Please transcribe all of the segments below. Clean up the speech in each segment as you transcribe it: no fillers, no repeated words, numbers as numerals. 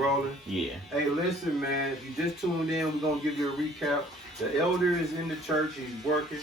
rolling? Yeah. Hey, listen, man. If you just tuned in, we're gonna give you a recap. The elder is in the church. He's working.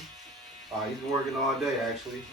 He's working all day, actually.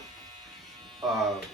But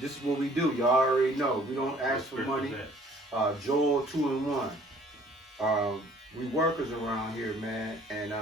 this is what we do. Y'all already know. We don't ask for money. Joel 2:1. We workers around here, man. And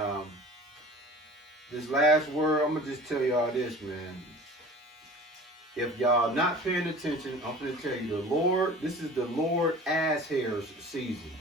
this last word, I'm gonna just tell y'all this, man. If y'all not paying attention, I'm gonna tell you this is the Lord ass hairs season.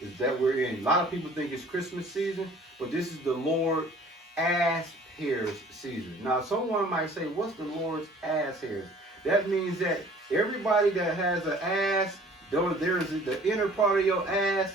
Is that we're in. A lot of people think it's Christmas season, but this is the Lord ass hairs season. Now, someone might say, what's the Lord's ass hairs? That means that everybody that has an ass, there's the inner part of your ass,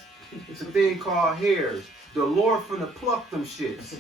it's a thing called hairs. The Lord finna pluck them shits.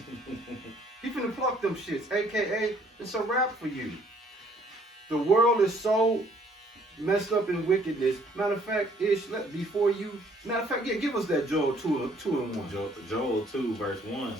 He finna pluck them shits, aka it's a wrap for you. The world is so messed up in wickedness. Matter of fact, give us that Joel 2:1. Joel 2 verse 1.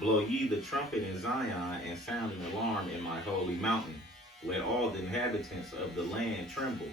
Blow ye the trumpet in Zion, and sound an alarm in my holy mountain. Let all the inhabitants of the land tremble,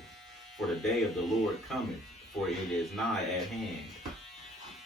for the day of the Lord cometh, for it is nigh at hand.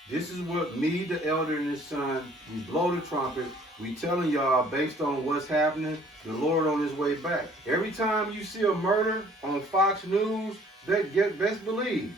This is what me, the elder, and his son, we blow the trumpet. We telling y'all, based on what's happening, the Lord on his way back. Every time you see a murder on Fox News, best believe,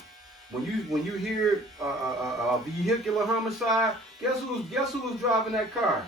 when you hear a vehicular homicide, guess who was driving that car?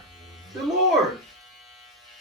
The Lord.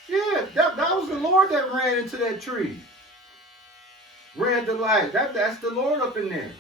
Yeah, that was the Lord that ran into that tree. Ran the light. That's the Lord up in there.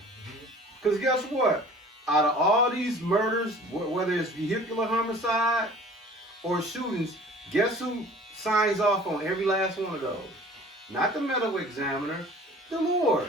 Because guess what? Out of all these murders, whether it's vehicular homicide or shootings, guess who signs off on every last one of those? Not the medical examiner, the Lord.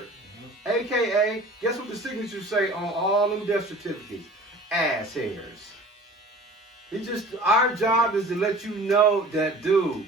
AKA, guess what the signatures say on all them death certificates? Ass hairs. Our job is to let you know that, dude,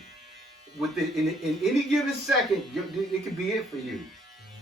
in any given second, it could be it for you.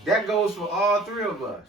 That goes for all three of us.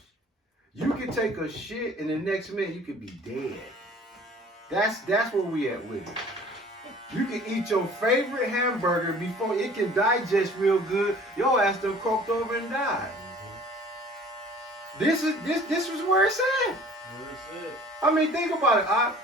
You can take a shit and the next minute you can be dead. That's where we at with it. You can eat your favorite hamburger before it can digest real good. Your ass done croaked over and died. This is where it's at. I mean, think about it.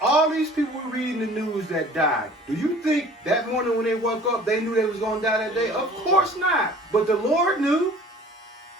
All these people we read in the news that died. Do you think that morning when they woke up, they knew they was going to die that day? Of course not. But the Lord knew.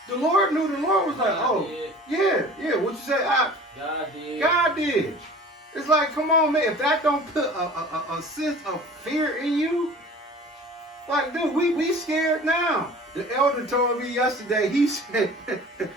The Lord knew. The Lord was like, oh, yeah. What you say? God did. God did. It's like, come on, man. If that don't put a sense of fear in you, like, dude, we scared now. The elder told me yesterday, he said,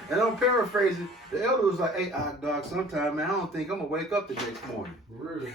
and I'm paraphrasing, the elder was like, hey, dog, sometime, man, I don't think I'm going to wake up the next morning. Really?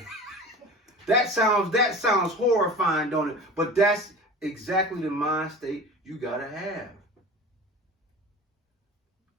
That sounds horrifying, don't it? But that's exactly the mind state you got to have.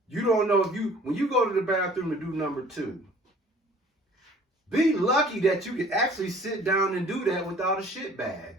You don't know when you go to the bathroom to do number 2, be lucky that you can actually sit down and do that without a shit bag.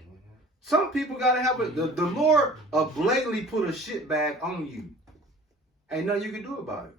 Some people got to have it. The Lord blatantly put a shit bag on you. Ain't nothing you can do about it.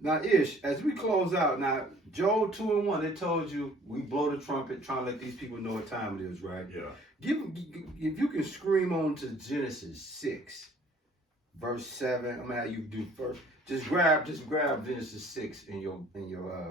Now, Ish, as we close out, now, Joel 2:1, they told you we blow the trumpet trying to let these people know what time it is, right? Yeah. If you can scream on to Genesis 6, verse 7, I'm gonna have you do first. Just grab Genesis 6 in your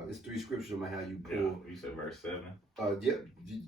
it's 3 scriptures I'm gonna have you pull. Yeah, you said verse 7.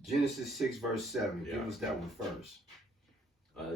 Genesis 6 verse 7. Yeah. Give us that one first.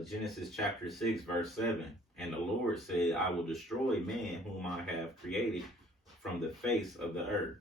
Genesis chapter 6 verse 7. And the Lord said, I will destroy man whom I have created from the face of the earth,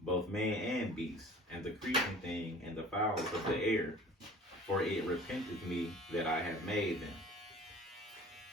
both man and beast, and the creeping thing and the fowls of the air, for it repenteth me that I have made them.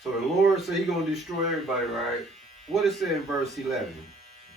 So the Lord said he's gonna destroy everybody, right? What it say in verse 11?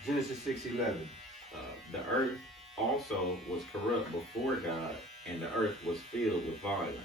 Genesis 6:11. The earth also was corrupt before God, and the earth was filled with violence.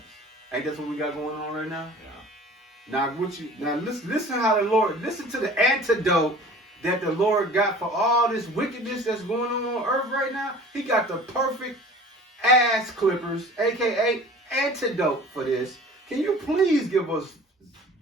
Ain't that what we got going on right now? Yeah. Now listen how the Lord, listen to the antidote that the Lord got for all this wickedness that's going on earth right now. He got the perfect ass clippers, aka antidote for this. Can you please give us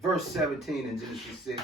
verse 17 in Genesis 6?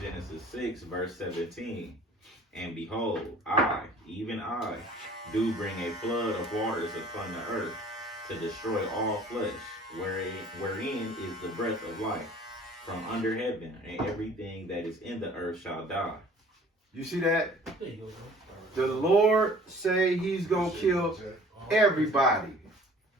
Genesis 6 verse 17. And behold, I, even I, do bring a flood of waters upon the earth to destroy all flesh, wherein is the breath of life. from under heaven, and everything that is in the earth shall die. You see that? There you go, bro. The Lord say he's going to kill everybody.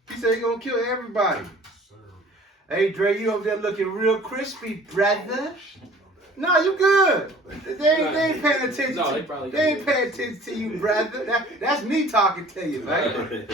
He said he's going to kill everybody. Hey, Dre, you over there looking real crispy, brother. No, you good. They ain't paying attention. No, they ain't paying attention to you, brother. That's me talking to you, man.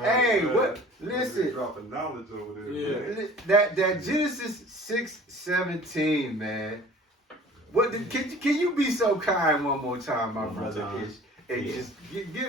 Hey, what? Listen. Dropping knowledge over there. Yeah. Man. That Genesis 6:17, man. What? Can you be so kind one more time, my One more brother? time. And Yeah. just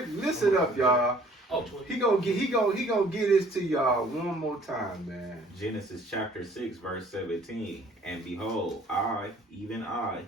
listen up, y'all. Oh, He gonna get this to y'all one more time, man. Genesis chapter 6, verse 17. And behold, I, even I,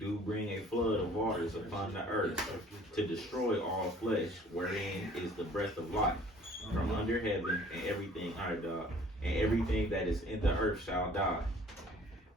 do bring a flood of waters upon the earth to destroy all flesh, wherein is the breath of life, from under heaven, and everything that is in the earth shall die.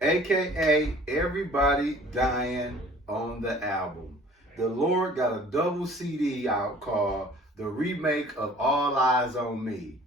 AKA everybody dying on the album. The Lord got a double CD out called The Remake of All Eyes on Me.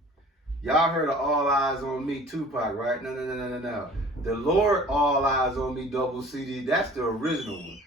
Y'all heard of All Eyes on Me, Tupac, right? No. The Lord All Eyes on Me double CD, that's the original one.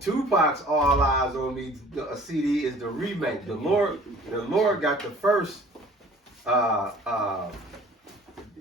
Tupac's All Eyes on Me CD is the remake. The Lord got the first.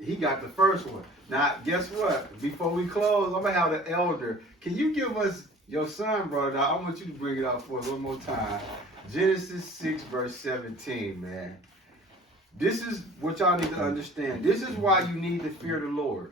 He got the first one. Now, guess what? Before we close, I'm gonna have the elder. Can you give us your son, brother? I want you to bring it out for us one more time. Genesis 6, verse 17, man. This is what y'all need to understand. This is why you need to fear the Lord.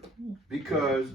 Because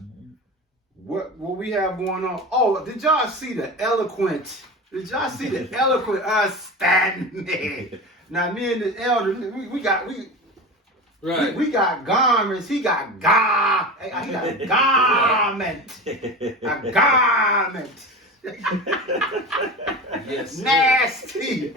what we have going on. Oh, did y'all see the eloquent? Did y'all see the eloquent understanding? Now, me and the elder, we got garments. He got he got a garment. A garment. yes. Nasty.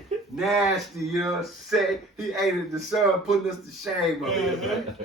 You know what I'm saying? He hated the sun, putting us to shame over here, man.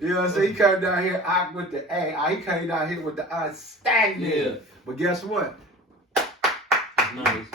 You know what I'm saying? He came down here with the A. He came down here with the understanding. Yeah. But guess what? Nice.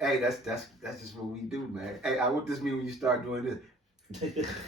Hey, that's just what we do, man. Hey, what this mean when you start doing this?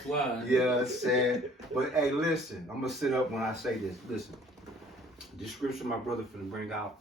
Fly. You know what I'm saying? But hey, listen, I'm gonna sit up when I say this. Listen, this scripture my brother finna bring out.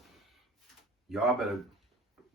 Y'all better,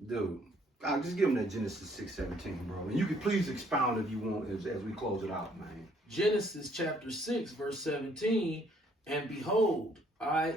dude. I'll just give him that Genesis 6:17, bro. And you can please expound if you want as we close it out, man. Genesis chapter 6, verse 17. And behold, I,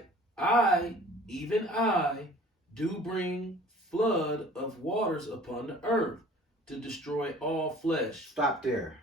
even I, do bring flood of waters upon the earth to destroy all flesh. Stop there.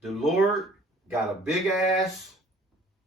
The Lord got a big ass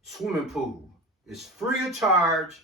swimming pool. It's free of charge.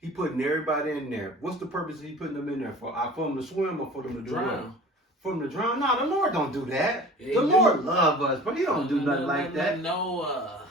He putting everybody in there. What's the purpose of he putting them in there for? For them to swim or for them to do what? Drown. For them to drown? No, the Lord don't do that. Yeah, The he Lord do. love us, but he don't do nothing like that. Noah.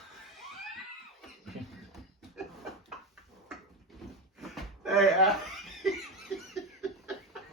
Hey,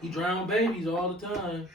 He drowned babies all the time.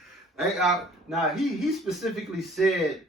now he specifically said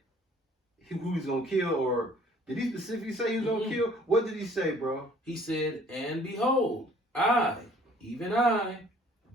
who he's gonna kill, or did he specifically say he was gonna kill? What did he say, bro? He said, and behold, I, even I,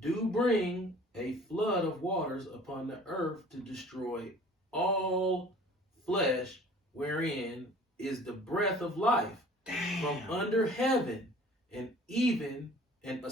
do bring a flood of waters upon the earth to destroy all flesh, wherein is the breath of life from under heaven, and even and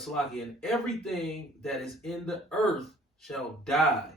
everything that is in the earth shall die.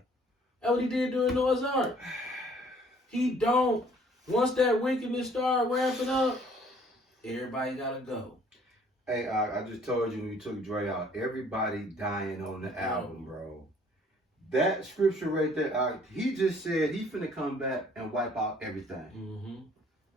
That's what he did during Noah's Ark. He don't. Once that wickedness start ramping up, everybody gotta go. Hey, I just told you when you took Dre out, everybody dying on the album, bro. That scripture right there, he just said he finna come back and wipe out everything. Mm-hmm.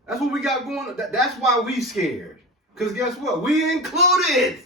That's what we got going on. That's why we scared. Because guess what? We included.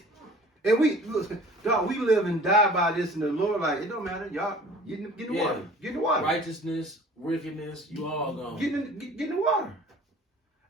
And we live and die by this, and the Lord, like, it don't matter. Y'all, get in the water. Get in the water. Righteousness, wickedness, you all gone. Get in the water.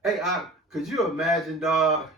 Hey, could you imagine, dog?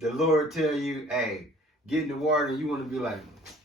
The Lord tell you, hey, get in the water, and you want to be like,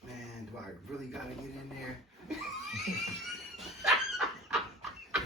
man, do I really gotta get in there?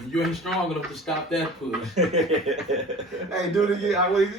You ain't strong enough to stop that push. Hey, do it again. I wait.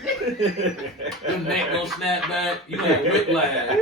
Your neck gonna snap back. You gonna whiplash.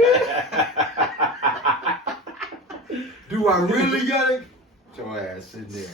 Do I really gotta? Your ass sitting there.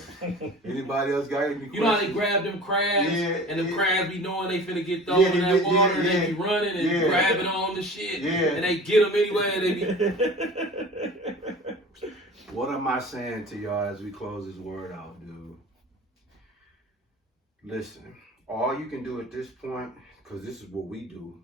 Anybody else got any questions? You know how they grab them crabs, and them crabs be knowing they finna get thrown in that they- water, yeah, they be running and yeah. grabbing on the shit, Yeah. and they get them anyway. They be. What am I saying to y'all as we close this word out, dude? Listen, all you can do at this point, because this is what we do,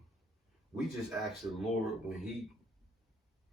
we just ask the Lord when He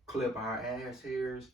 clip our ass hairs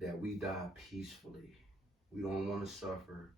that we die peacefully. We don't want to suffer.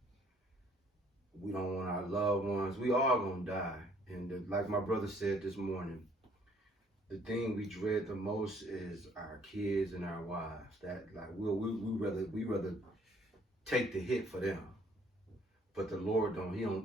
We don't want our loved ones. We all gonna die. And like my brother said this morning, the thing we dread the most is our kids and our wives. That like we rather take the hit for them. But the Lord don't. He don't.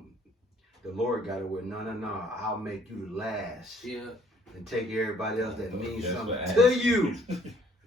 The Lord got it with no. I'll make you the last. Yeah. And take everybody else that means That's something what to you.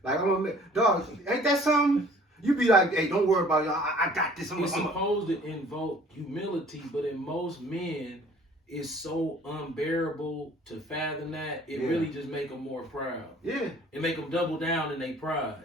Like I'm gonna make, dog. Ain't that something? You be like, hey, don't worry about it. I got this. It's supposed to invoke humility, but in most men, it's so unbearable to fathom that it Yeah. really just make them more proud. Yeah. It make them double down in their pride.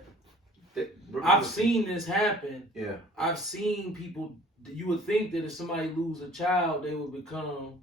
That- I've seen this happen. Yeah. I've seen people. You would think that if somebody lose a child, they would become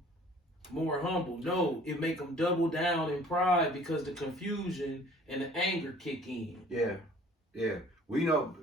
more humble. No, it make them double down in pride because the confusion and the anger kick in. Yeah. Yeah. We know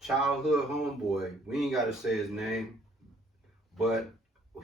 childhood homeboy. We ain't got to say his name, but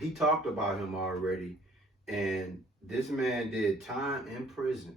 he talked about him already. And this man did time in prison.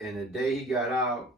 And the day he got out,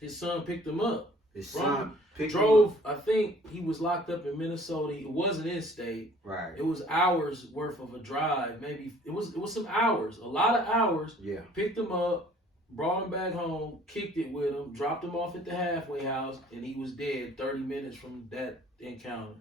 His son picked him up. his son picked Drove, him I think he was locked up in Minnesota. It wasn't in state. up. Right. It was hours worth of a drive. Maybe it was some hours, a lot of hours. Yeah. Picked him up, brought him back home, kicked it with him, dropped him off at the halfway house, and he was dead 30 minutes from that encounter.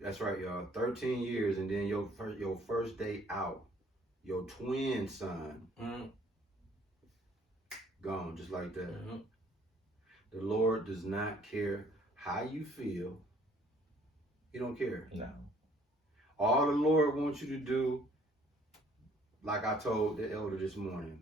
That's right, y'all. 13 years, and then your first day out, your twin son gone just like that. The Lord does not care how you feel. He don't care. No. All the Lord wants you to do, like I told the elder this morning,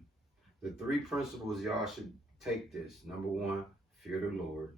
the 3 principles y'all should take this. Number 1, fear the Lord.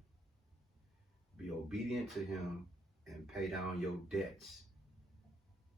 Be obedient to Him and pay down your debts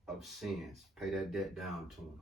of sins. Pay that debt down to Him.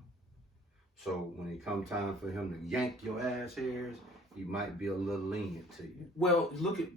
So when it come time for Him to yank your ass hairs, He might be a little lenient to you. Well, look at,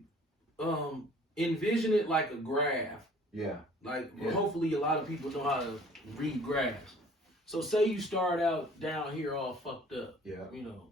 envision it like a graph. Yeah. Like, Yeah. hopefully a lot of people know how to read graphs. So say you start out down here all fucked up, Yeah. you know,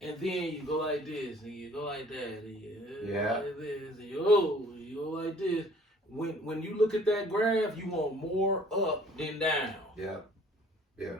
and then you go like this, and you go like that, and you go Yeah. like this, and you go like this. When you look at that graph, you want more up than down. Yeah. Yeah.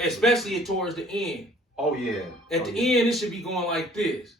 Especially towards the end. Oh yeah. At the end, it should be going like this.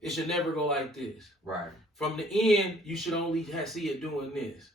It should never go like this. Right. From the end, you should only see it doing this.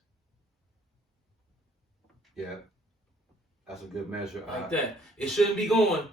Yeah. That's a good measure. Like that. It shouldn't be going.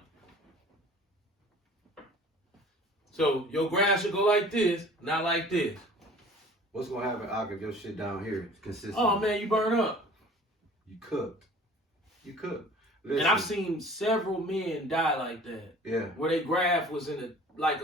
So your graph should go like this, not like this. What's gonna happen, Ak, if your shit down here is consistent? Oh man, you burn up. You cooked. You cooked. And I've seen several men die like that. Yeah. Where their graph was in like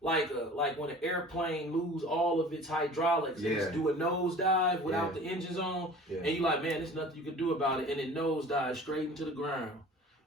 when an airplane lose all of its hydraulics and it's do a nosedive without the engines on, and you like, man, there's nothing you can do about it, and it nosedives straight into the ground.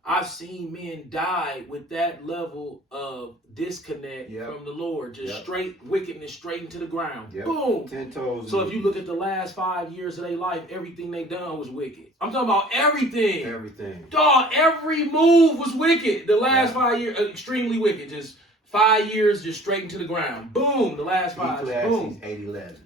I've seen men die with that level of disconnect from the Lord, just straight wickedness straight into the ground. Boom. 10 toes. So if you look at the last 5 years of their life, everything they done was wicked. I'm talking about everything. Everything. Dog, every move was wicked. The last 5 years, extremely wicked. Just 5 years, just straight into the ground. Boom. The last 5. Boom. 8-11.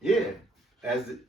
Yeah.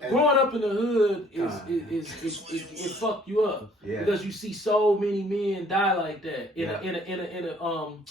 Growing up in the hood it fuck you up because you see so many men die like that in a nosedive.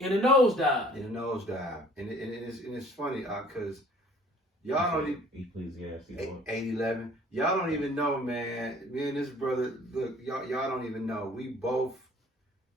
In a nosedive, and it's funny because y'all don't even Ecclesiastes 8-11. Y'all don't even know, man. Me and this brother, look, y'all don't even know. We both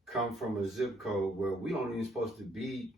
come from a zip code where we don't even supposed to be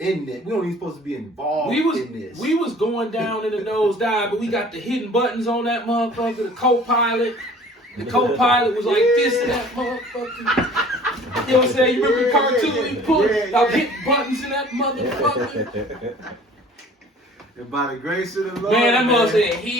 in it. We don't even supposed to be involved in this. We was going down in the nosedive, but we got the hidden buttons on that motherfucker, the co-pilot. The co-pilot was like this to that motherfucker. You know what I'm saying? You remember the cartoon? He pulled, Yeah. I'll hit buttons in that motherfucker. And by the grace of the Lord, Man, that mother said, we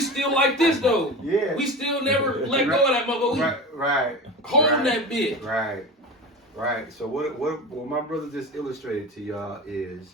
still like this though. Yeah. We still never let go of that motherfucker. Right. Hold that bitch. Right. So what my brother just illustrated to y'all is,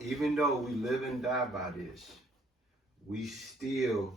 even though we live and die by this, we still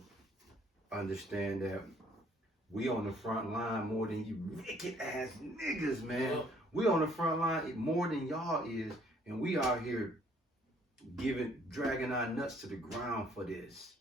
understand that we on the front line more than you wicked ass niggas, man. Yep. We on the front line more than y'all is, and we out here dragging our nuts to the ground for this.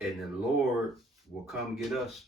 And the Lord will come get us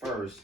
first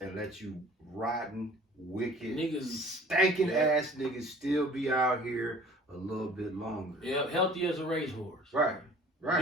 and let you rotten, wicked, Niggas, stanking ass niggas still be out here a little bit longer. yeah, healthy as a racehorse. Right.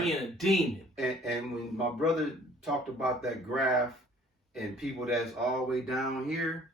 Being a demon. And when my brother talked about that graph and people that's all the way down here,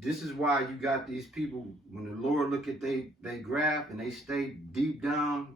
this is why you got these people, when the Lord look at they graph and they stay deep down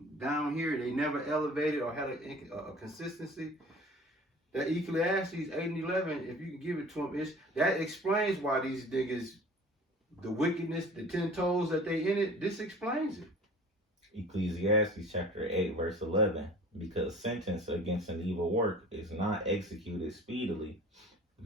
here, they never elevated or had a consistency. That Ecclesiastes 8 and 11, if you can give it to them, that explains why these niggas, the wickedness, the 10 toes that they in it, this explains it. Ecclesiastes chapter 8 verse 11, because sentence against an evil work is not executed speedily.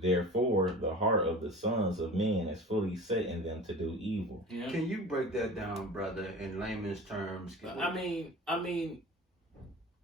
Therefore, the heart of the sons of men is fully set in them to do evil. Yeah. Can you break that down, brother, in layman's terms? I mean,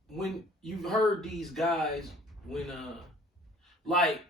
when you've heard these guys, when like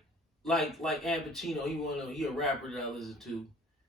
Al Pacino, he a rapper that I listen to.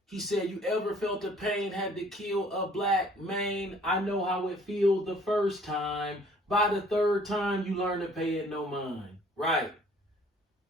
He said, "You ever felt the pain had to kill a black man? I know how it feels the first time. By the third time, you learn to pay it no mind." Right.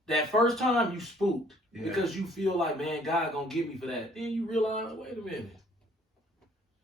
That first time you spooked because you feel like, man, God gonna get me for that. Then you realize, wait a minute,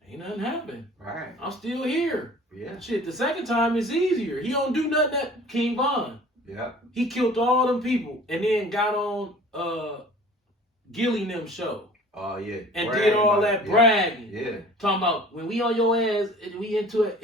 ain't nothing happened. Right. I'm still here. Yeah. Shit, the second time is easier. He don't do nothing that King Von. Yeah. He killed all them people and then got on Gilly and them show. Oh yeah. And did all that bragging. Yeah. Talking about when we on your ass, we into it,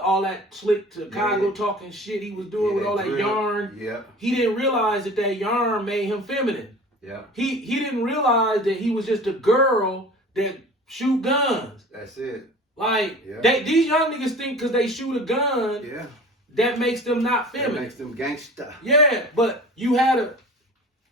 all that slick Chicago talking shit he was doing with all that yarn. Yeah. He didn't realize that yarn made him feminine. Yeah. He didn't realize that he was just a girl that shoot guns. That's it. Like these young niggas think because they shoot a gun, that makes them not feminine. That makes them gangsta. Yeah, but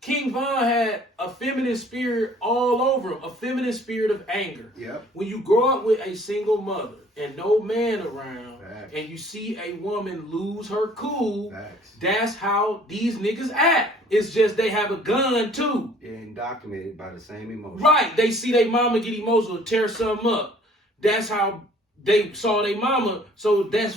King Von had a feminine spirit all over him, a feminine spirit of anger. Yep. When you grow up with a single mother and no man around, Facts. and you see a woman lose her cool, Facts. that's how these niggas act. It's just they have a gun too. They're indoctrinated by the same emotion. Right. They see their mama get emotional, tear something up. That's how they saw their mama. So that's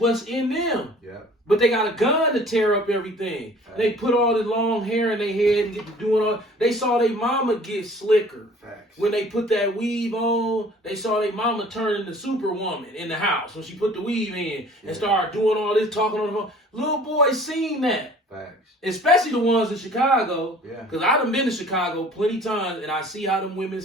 what's in them. Yep. But they got a gun to tear up everything. Facts. They put all the long hair in their head and get to doing all. They saw their mama get slicker. Facts. When they put that weave on, they saw their mama turn into Superwoman in the house when she put the weave in and started doing all this, talking on the phone. Little boys seen that. Facts. Especially the ones in Chicago. Yeah. Because I done been to Chicago plenty times and I see how them women's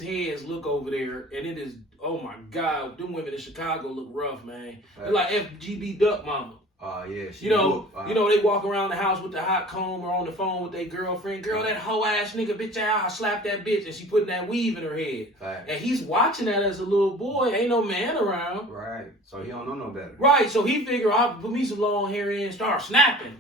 heads look over there. And it is, oh my God, them women in Chicago look rough, man. They're like FGB Duck Mama. Oh yeah. You know, they walk around the house with the hot comb or on the phone with their girlfriend. Girl, that hoe ass nigga, bitch, I'll slap that bitch. And she putting that weave in her head. Facts. And he's watching that as a little boy. Ain't no man around. Right. So he don't know no better. Right. So he figure I'll put me some long hair in and start snapping.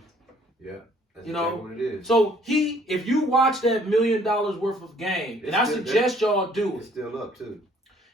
Yeah. That's You know, exactly what it is. So if you watch that $1 million worth of game, and I suggest y'all do It's it. still up too.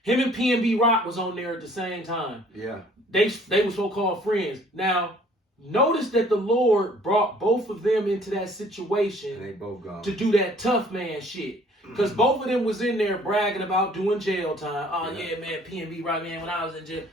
Him and PNB Rock was on there at the same time. Yeah. They were so-called friends. Now, notice that the Lord brought both of them into that situation And they both gone. to do that tough man shit. Because both of them was in there bragging about doing jail time. Oh, yeah, man, PNB Rock, man, when I was in jail.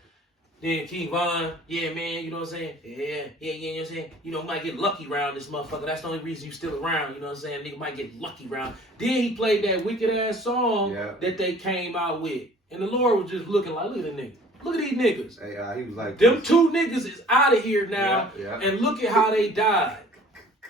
Then King Von, yeah, man, you know what I'm saying? Yeah, you know what I'm saying? You know, might get lucky around this motherfucker. That's the only reason you still around, you know what I'm saying? Nigga might get lucky around. Then he played that wicked-ass song that they came out with. And the Lord was just looking like, look at the nigga. Look at these niggas. Hey, he was like, Them two niggas is out of here now. Yeah. And look at how they died.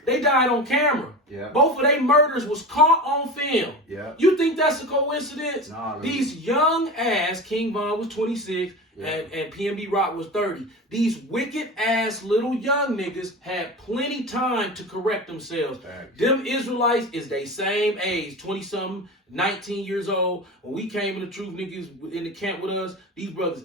They died on camera. Yeah. Both of their murders was caught on film. Yeah. You think that's a coincidence? Nah, These young ass, King Von was 26, Yeah. and PNB Rock was 30. These wicked ass little young niggas had plenty time to correct themselves. Facts. Them Israelites is they same age, 20 something, 19 years old. When we came in the truth, niggas in the camp with us, these brothers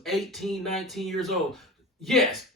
18, 19 years old. Yes,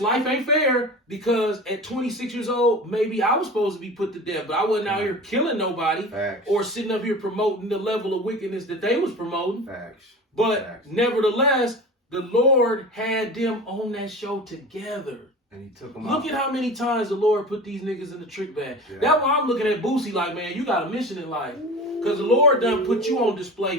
life ain't fair because at 26 years old, maybe I was supposed to be put to death, but I wasn't out here killing nobody Facts. or sitting up here promoting the level of wickedness that they was promoting. Facts. But Facts. nevertheless, the Lord had them on that show together. And he took them Look out. at how many times the Lord put these niggas in the trick bag. Yeah. That's why I'm looking at Boosie like, man, you got a mission in life. Because the Lord done put you on display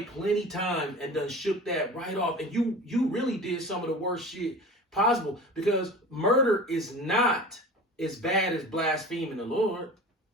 plenty times and done shook that right off. And you really did some of the worst shit possible. Because murder is not as bad as blaspheming the Lord.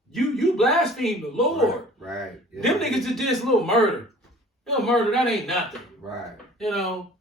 You blaspheme the Lord. Right. Yeah. Them niggas just did this little murder. Little murder, that ain't nothing. Right. You know.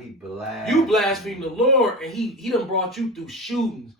He blasphemed. You blaspheme the Lord, and he done brought you through shootings,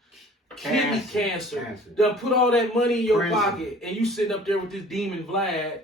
kidney cancer, done put all that money in your Prison. pocket, and you sitting up there with this demon Vlad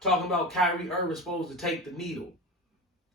talking about Kyrie Irving supposed to take the needle.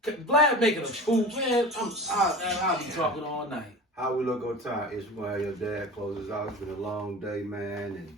Vlad making a fool, man. I'll be talking all night. How we look on time? Ishmael, your dad closes out. It's been a long day, man. And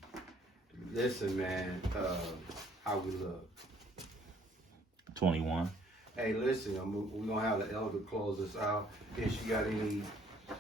listen, man, how we look. 21. Hey, listen, we're going to have the elder close us out. If she got any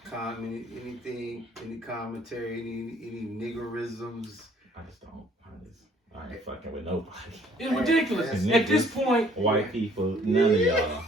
comment, anything, any commentary, any niggerisms. I ain't fucking with nobody. It's ridiculous. That's At this point, White people, none of y'all.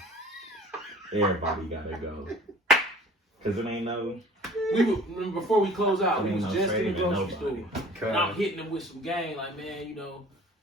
Everybody gotta go. Cause it ain't no. before we close out, we Ain't was no just in the saving grocery nobody. store. And I'm hitting them with some gang, like, man,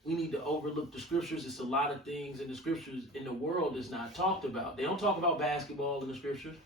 we need to overlook the scriptures. It's a lot of things in the scriptures in the world that's not talked about. They don't talk about basketball in the scriptures.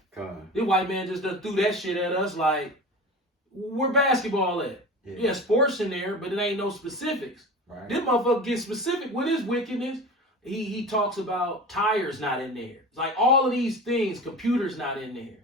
This white man just done threw that shit at us like, where basketball at? Yeah, sports in there, but it ain't no specifics. Right. This motherfucker gets specific with his wickedness. He talks about tires not in there. It's like all of these things, computers not in there.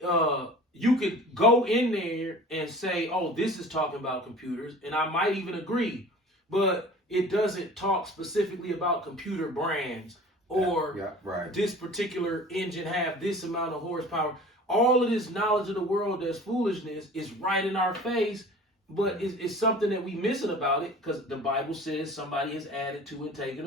Yeah. You could go in there and say, oh, this is talking about computers, and I might even agree, but it doesn't talk specifically about computer brands or right. this particular engine have this amount of horsepower. All of this knowledge of the world that's foolishness is right in our face, but it's something that we missing about it because the Bible says somebody has added to and taken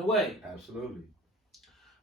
away. Absolutely.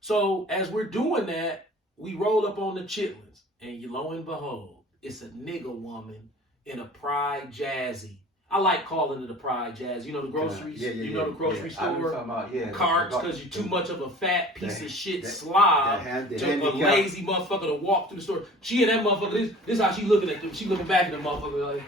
So as we're doing that, we roll up on the chitlins, and lo and behold, it's a nigga woman in a Pride Jazzy. I like calling it a Pride Jazz. You know the groceries. The grocery store carts because you're too much of a fat piece of shit slob to a lazy motherfucker to walk through the store. She and that motherfucker. This how she looking at them. She looking back at the motherfucker like.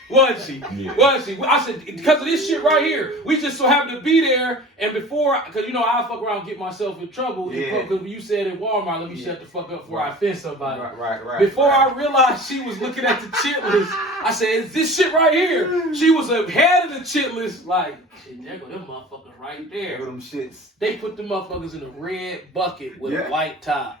Was she? Yeah. Was she? I said, because of this shit right here, we just so happened to be there, and before, because I fuck around and get myself in trouble, because when you said in Walmart, let me shut the fuck up before I offend somebody. Right. Before I realized she was looking at the chitlins, I said, is this shit right here? She was ahead of the chitlins, like, shit, there go them motherfuckers right there. Them shits. They put the motherfuckers in a red bucket with a white top.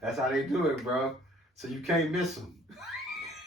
That's how they do it, bro. So you can't miss them.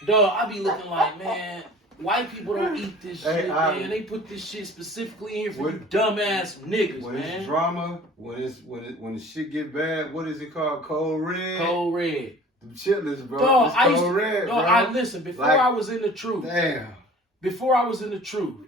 Dog, I be looking like, man, white people don't eat this shit, man. They put this shit specifically in here for you dumbass niggas, when man. It's drama, when the shit get bad, what is it called? Cold red. Cold red. Them chitlins, bro. Dog, it's cold red, bro. I listen. Before I was in the truth. Damn. Before I was in the truth.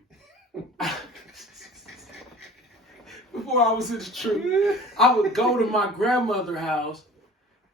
I would go to my grandmother's house,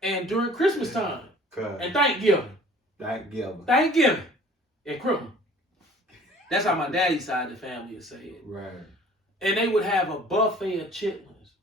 and during Christmas time and Thanksgiving. And Christmas. That's how my daddy's side of the family would say it. Right. And they would have a buffet of chitlins.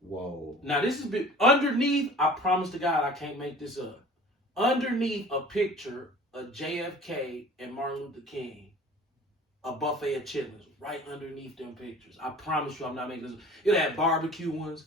Whoa. Now this is underneath, I promise to God I can't make this up. Underneath a picture of JFK and Martin Luther King, a buffet of chitlins right underneath them pictures. I promise you I'm not making this up. It had barbecue ones,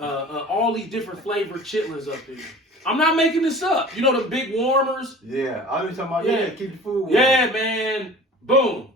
all these different flavored chitlins up there. I'm not making this up. You know the big warmers? Yeah, I was talking about keep the food warm. Yeah, man. Boom.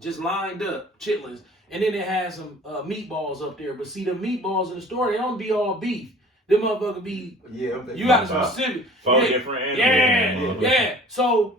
Just lined up, chitlins. And then it has some meatballs up there. But see, the meatballs in the store, they don't be all beef. Them motherfuckers be, you got a specific. Four different animals. Yeah. So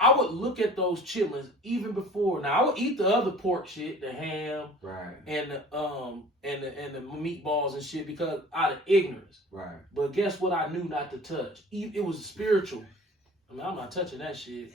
I would look at those chitlins even before. Now I would eat the other pork shit, the ham, Right. and the meatballs and shit because out of ignorance. Right. But guess what? I knew not to touch. It was spiritual. I mean, I'm not touching that shit.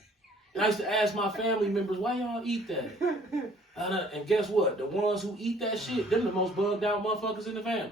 And I used to ask my family members, "Why y'all eat that?" And guess what? The ones who eat that shit, them the most bugged out motherfuckers in the family.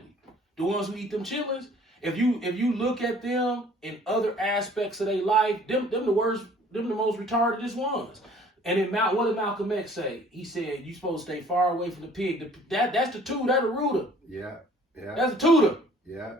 The ones who eat them chitlins. If you look at them in other aspects of their life, them the worst. Them the most retardedest ones. And then what did Malcolm X say? He said, you supposed to stay far away from the pig. That's the tutor, that's the rooter. Yeah. Yeah. That's the tutor. Yeah.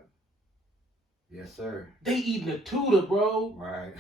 Yes, sir. They eating the tutor, bro. Right.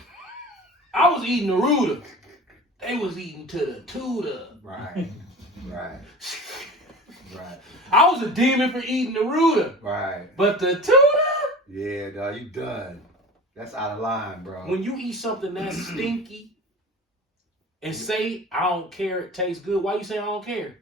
I was eating the rooter. They was eating to the tutor. Right. Right. Right. I was a demon for eating the rooter. Right. But the tutor? Yeah, dog, you done. That's out of line, bro. When you eat something that's stinky and say, I don't care, it tastes good, why you say I don't care?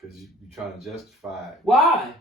Because you're trying to justify it. Why?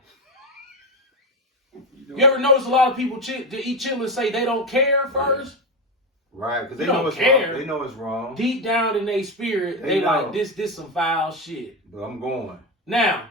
You You ever notice a lot of people to eat chitlins say they don't care first? Right, because they You know don't it's care. wrong. They know it's wrong. Deep down in their spirit, They they like, know. this some foul shit. But I'm going. Now,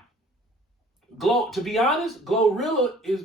to be honest, Glorilla is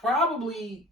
probably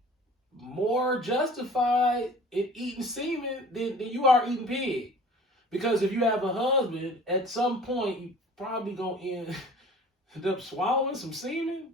more justified in eating semen than you are eating pig. Because if you have a husband, at some point, you probably gonna end up swallowing some semen.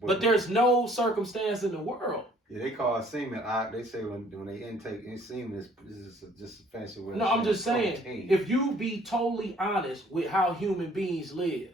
But there's no circumstance in the world. Yeah, they call it semen. They say when they intake semen, this is just a fancy way. No, I'm just saying, if you be totally honest with how human beings live,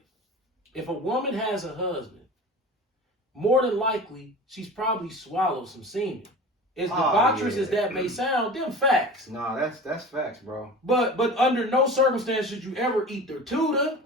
if a woman has a husband, more than likely, she's probably swallowed some semen. As debaucherous as that may sound, them facts. No, that's facts, bro. But under no circumstance should you ever eat their tutor.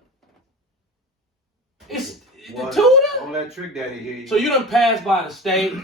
It's the tutor. Don't let Trick Daddy hear you. So you done passed by the steak,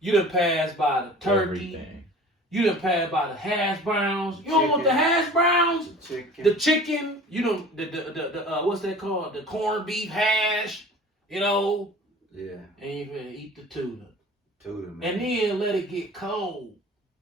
you done passed by the turkey, Everything. you done passed by the hash browns. You don't want the hash browns? Chicken. The chicken, you know, the what's that called? The corned beef hash, you know, Yeah. and you can eat the tuna. Tutor, man. And then let it get cold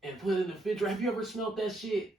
and put it in the refrigerator. Have you ever smelled that shit?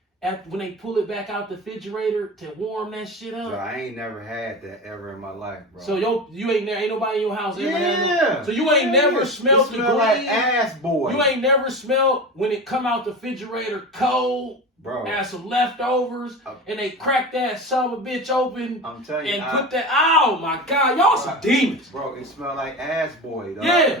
When they pull it back out the refrigerator to warm that shit up. So I ain't never had that ever in my life, bro. So you ain't nobody in your house ever had yeah. no. So you ain't never smelled the smell like green. ass, boy. You ain't never smelled when it come out the refrigerator cold. Bro. Add some leftovers, and they crack that son of a bitch open I'm telling you, and put that. Oh my God, y'all some demons. Bro, it smell like ass, boy. Dog. Yeah,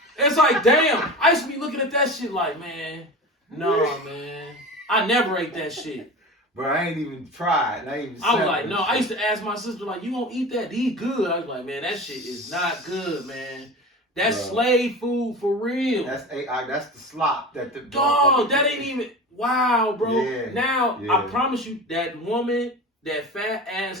it's like damn. I used to be looking at that shit like, man, nah, man. I never ate that shit. Bro, I ain't even tried. I ain't even. I was like, no. I used to ask my sister like, you gonna eat that? These good? I was like, man, that shit is not good, man. That's slave food for real. That's the slop that the dog. That ain't even. Wow, bro. Yeah, Now, yeah. I promise you, that woman, that fat ass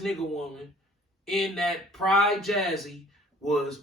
nigga woman in that Pride Jazzy was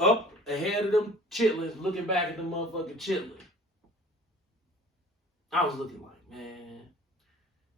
up ahead of them chitlins, looking back at the motherfucking chitlins. I was looking like, man,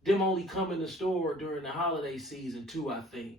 them only come in the store during the holiday season too, I think.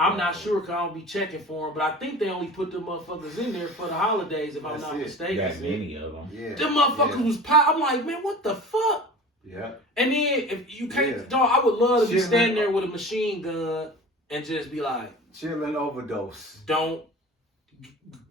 I'm not sure because I don't be checking for them, but I think they only put them motherfuckers in there for the holidays, if I'm not mistaken. Got many of them. Yeah. Them motherfuckers was pop. I'm like, man, what the fuck? Yeah. And then if you can't, dog, I would love to be standing there with a machine gun and just be like, chilling overdose. don't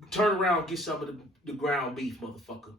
turn around and get some of the ground beef, motherfucker.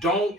Don't.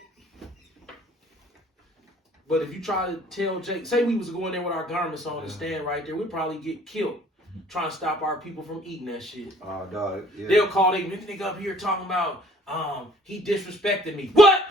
But if you try to tell Jake, say we was going there with our garments on and stand right there, we'd probably get killed trying to stop our people from eating that shit. Oh, dog. Yeah. They'll call they nigga up here talking about he disrespected me. What?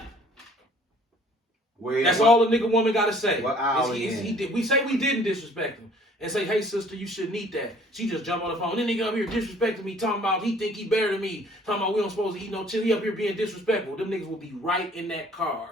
Wait, That's all the nigga woman gotta say. What hour He did. We say we didn't disrespect him. And say, hey sister, you shouldn't eat that. She just jump on the phone. Then nigga up here disrespecting me, talking about he think he better than me. Talking about we don't supposed to eat no chili. He up here being disrespectful. Them niggas will be right in that car.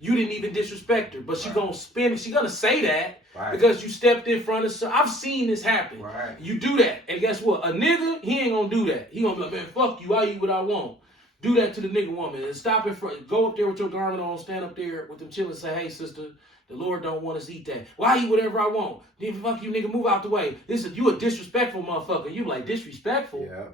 You didn't even disrespect her, but she gonna spin it. She gonna say that because you stepped in front of her. I've seen this happen. Right. You do that, and guess what? A nigga, he ain't gonna do that. He gonna be like, man, fuck you. I eat what I want. Do that to the nigga woman and stop in front. Go up there with your garment on, stand up there with them children and say, hey sister, the Lord don't want us to eat that. Well, I eat whatever I want. Then fuck you, nigga, move out the way. You a disrespectful motherfucker. You like disrespectful? Yeah.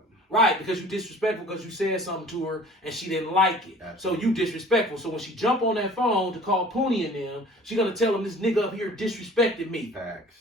Right, because you disrespectful because you said something to her and she didn't like it. Absolutely. So you disrespectful. So when she jump on that phone to call Poonie and them, she gonna tell them this nigga up here disrespected me. Facts.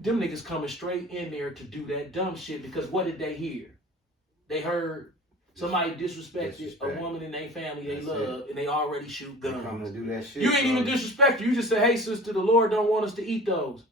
Them niggas coming straight in there to do that dumb shit because what did they hear? They heard somebody disrespected a woman in their family they That's love it. and they already shoot They guns. coming to do that shit. You ain't even bro. disrespect her. You just say, hey sister, the Lord don't want us to eat those.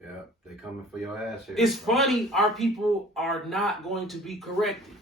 Yeah, they coming for your ass here. It's bro. funny, our people are not going to be corrected.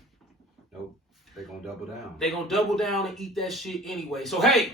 Nope. They gonna double down. They gonna double down and eat that shit anyway. So hey,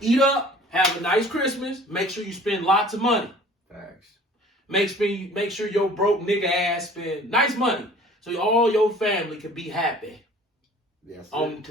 eat up, have a nice Christmas. Make sure you spend lots of money. Facts. Make sure your broke nigga ass spend nice money so all your family can be happy. Yes. On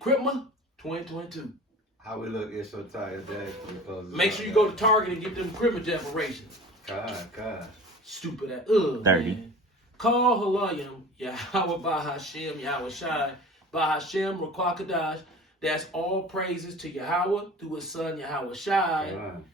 Christmas 2022. How we look is so tired day because Make sure you go to Target and get them Christmas decorations. God. Stupid ass. 30. Man. Call Halayim, Yahweh Bahashem, Yahweh Shai, Bahashem, Rakwakadash. That's all praises to Yahweh through his son Yahweh Shai. God.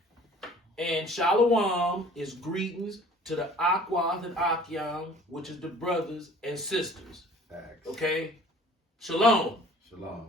And Shalom is greetings to the Akwath and Akyam, which is the brothers and sisters. Facts. Okay? Shalom. Shalom.